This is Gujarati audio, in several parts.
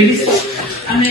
લેડીઝ અને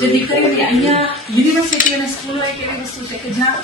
જે દીકરીઓની અહીંયા યુનિવર્સિટી અને સ્કૂલો એક એવી વસ્તુ છે કે જ્યાં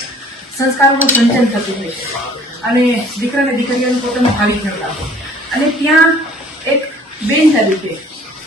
સંસ્કારોનું સિંચન થતું હોય છે અને દીકરા અને દીકરીઓનું પોતાનું ભાવિ ખેડતા હોય અને ત્યાં એક બેન તરીકે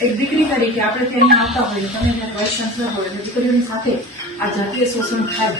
એક દીકરી તરીકે આપણે ત્યાં આવતા હોઈએ તમે ત્યાં વાઇસ ચાન્સલર હોય અને દીકરીઓની સાથે આ જાતીય શોષણ થાય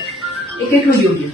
એ કેટલું યોગ્ય?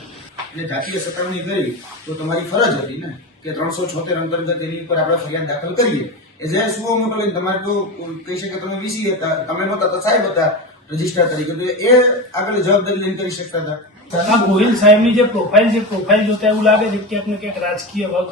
જે જાતીય સતામણી કરી તો તમારી ફરજ હતી ને કે 376 અંતર્ગત એની ઉપર આપણે ફરિયાદ દાખલ કરીએ. એઝ એ સુઓ મોટો લઈને તમારે તો કહી શકે તમે વીસી હતા, તમે નહોતા તો સાહેબ હતા રજિસ્ટ્રાર તરીકે, તો એ આગળ જવાબદારી લઈને કરી શકતા હતા. આ ગોહિલ સાહેબની જે પ્રોફાઇલ જોતા એવું લાગે છે ક્યાંક ને ક્યાંક રાજકીય વર્ગ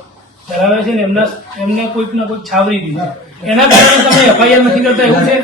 ધરાવે છે ને એમને કોઈક ને કોઈક છાવરી દીધા, એના કારણે તમે એફઆઈઆર નથી કરતા એવું છે?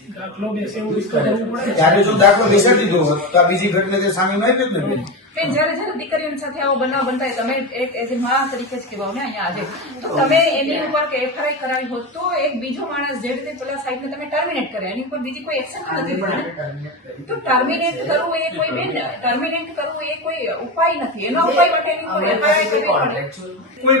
દાખલો બેસે એવું કરવું પડે. ત્યારે જો દાખલો બેસાડી દીધો હોત તો આ બીજી ઘટના તે સામે ન આવી જ ને. બેન જયારે દીકરીઓની સાથે આવો બનાવ બનતા હોય તમે એક એઝ એ મા તરીકે જ કહેવાઓ ને અહીંયા આજે તો તમે એની ઉપર કે એફઆઈઆર કરાવી હોત તો એક બીજો માણસ જે રીતે પેલા સાહેબને તમે ટર્મિનેટ કર્યા એની ઉપર બીજી કોઈ એક્શન નથી પડે. તો ટર્મિનેટ કરવું એ કોઈ બેન ટર્મિનેટ કરવું એ કોઈ ઉપાય નથી. એનો ઉપાય માટે એની ઉપર એફઆઈઆર કરવી પડે.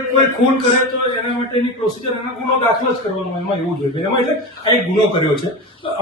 કોઈ ખૂન કરે તો એના માટેની પ્રોસિજર એના ગુનો દાખલ જ કરવાનો એમાં એવું જોઈએ. એમાં એટલે આ એક ગુનો કર્યો છે.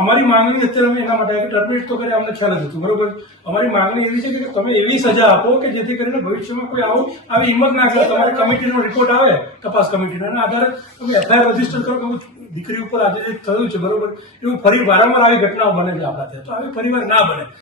અમારી માંગણી અત્યારે અમે એના માટે ટર્મિનેટ તો કરે અમને ખ્યાલ જ હતું, બરોબર. અમારી માંગણી એવી છે કે તમે એવી સજા આપો કે જેથી કરીને ભવિષ્યમાં કોઈ આવી હિંમત ના કરે. તમારે કમિટીનો રિપોર્ટ આવે તપાસ કમિટીનો એના આધારે તમે એફઆઈઆર રજીસ્ટર કરો કે દીકરી ઉપર આજે જે થયું છે, બરોબર, એવું ફરી વારંવાર આવી ઘટનાઓ બને છે આપણા ત્યાં, તો આવી ફરીવાર ના બને.